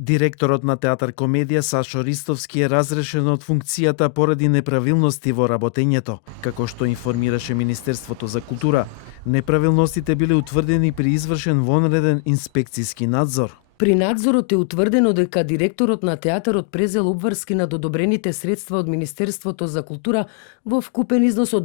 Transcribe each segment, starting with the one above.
Директорот на Театар Комедија Сашо Ристовски е разрешен од функцијата поради неправилности во работењето. Како што информираше Министерството за култура, неправилностите биле утврдени при извршен вонреден инспекцијски надзор. При надзорот е утврдено дека директорот на театарот презел обврски над одобрените средства од Министерството за култура во вкупен износ од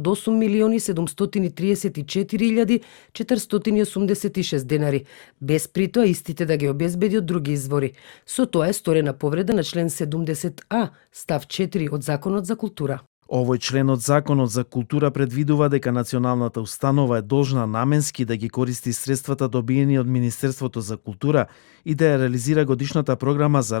8.734.486 денари, без при тоа истите да ги обезбеди од други извори. Со тоа е сторена повреда на член 70А, став 4 од Законот за култура. Овој член од Законот за култура предвидува дека националната установа е должна наменски да ги користи средствата добиени од Министерството за култура и да ја реализира годишната програма за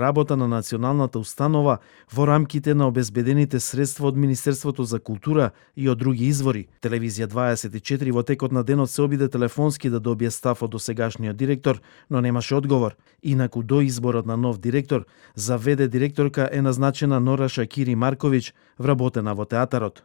работа на националната установа во рамките на обезбедените средства од Министерството за култура и од други извори. Телевизија 24 во текот на денот се обиде телефонски да добие став од досегашниот директор, но немаше одговор. Инаку до изборот на нов директор, за ВД директорка е назначена Нора Шакири Марковиќ, вработена во театарот.